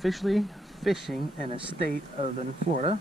officially fishing in a state other than Florida.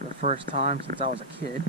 The first time since I was a kid.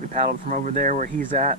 We paddled from over there where he's at,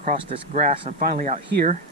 across this grass, and finally out here.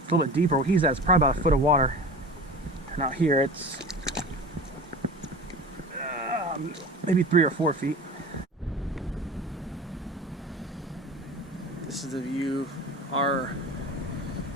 It's a little bit deeper. Where he's at, it's probably about a foot of water. And out here, it's maybe 3 or 4 feet. This is the view. Our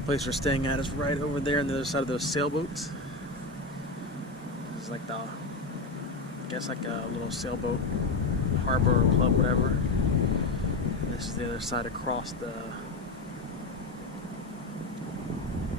place we're staying at is right over there on the other side of those sailboats. This is like the, I guess like a little sailboat harbor or club, whatever. And this is the other side across the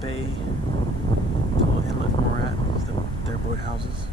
bay, the little inlet where we're at, their boat houses.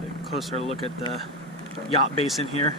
A closer look at the yacht basin here.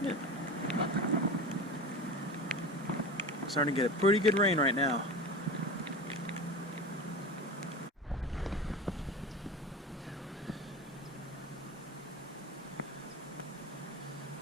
Yeah. Starting to get a pretty good rain right now.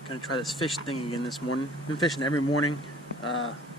Gonna try this fish thing again this morning. Been fishing every morning,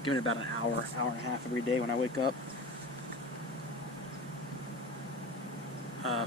giving it about an hour and a half every day when I wake up.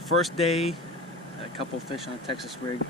First day, a couple fish on a Texas rig.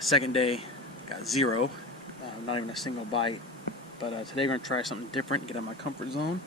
Second day, got 0, not even a single bite. But today we're gonna try something different, get out of my comfort zone.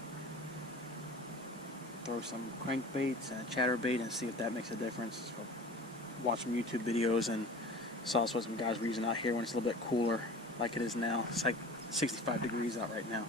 Throw some crankbaits and a chatterbait and see if that makes a difference. So watch some YouTube videos and saw what some guys were using out here when it's a little bit cooler, like it is now. It's like 65 degrees out right now.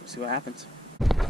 We'll see what happens.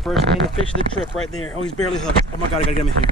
First main fish of the trip right there. Oh, he's barely hooked. Oh my god, I gotta get him in here.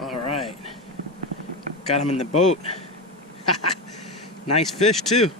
Alright. Got him in the boat. Nice fish too.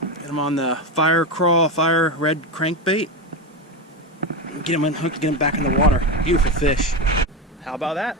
Get him on the fire red crankbait. Get him unhooked, get him back in the water. Beautiful fish. How about that?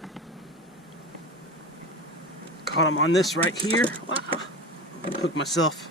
Caught him on this right here. Wow. Hooked myself.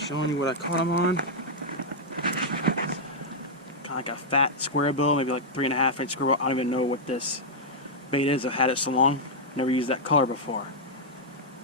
Showing you what I caught him on. Kind of like a fat square bill, maybe like 3.5 inch square bill. I don't even know what this bait is. I've had it so long. Never used that color before.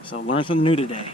So learn something new today.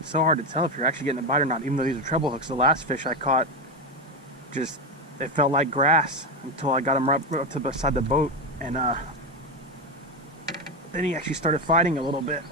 It's so hard to tell if you're actually getting a bite or not, even though these are treble hooks. The last fish I caught, just, it felt like grass until I got him right up to beside the boat, and then he actually started fighting a little bit.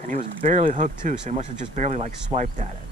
And he was barely hooked too, so he must have just barely like swiped at it.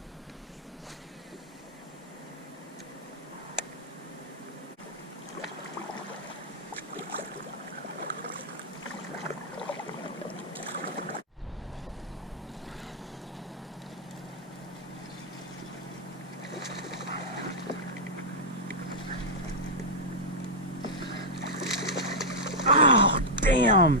Oh, damn!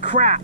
Crap!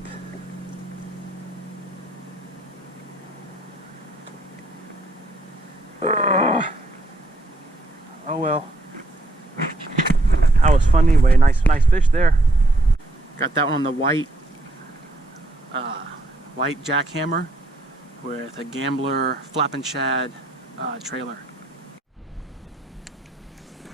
Ugh. Oh well. That was fun anyway. Nice fish there. Got that one on the white jackhammer with a Gambler flapping shad trailer.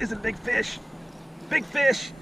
It's a big fish. Big fish.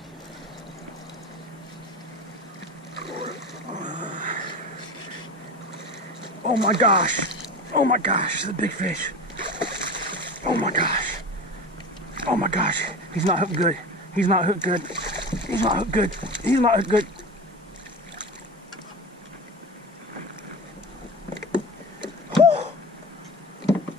Oh my gosh. Oh my gosh, it's a big fish. Oh my gosh. Oh my gosh. He's not hooked good. He's not hooked good. He's not hooked good. He's not hooked good.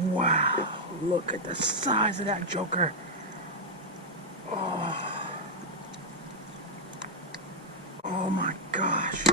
Wow, look at the size of that joker. Oh, oh my gosh.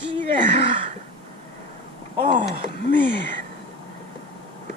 Yeah. Oh man.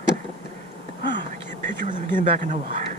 Oh, I'm gonna get a picture with him getting back in the water.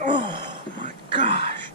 Oh my gosh.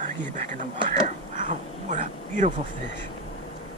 I get back in the water. Wow, what a beautiful fish.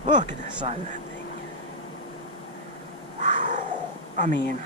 Look at the size of that thing. Whew. I mean,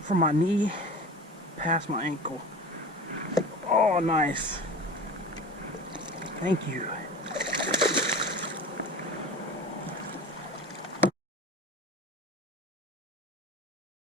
from my knee past my ankle. Oh, nice. Thank you.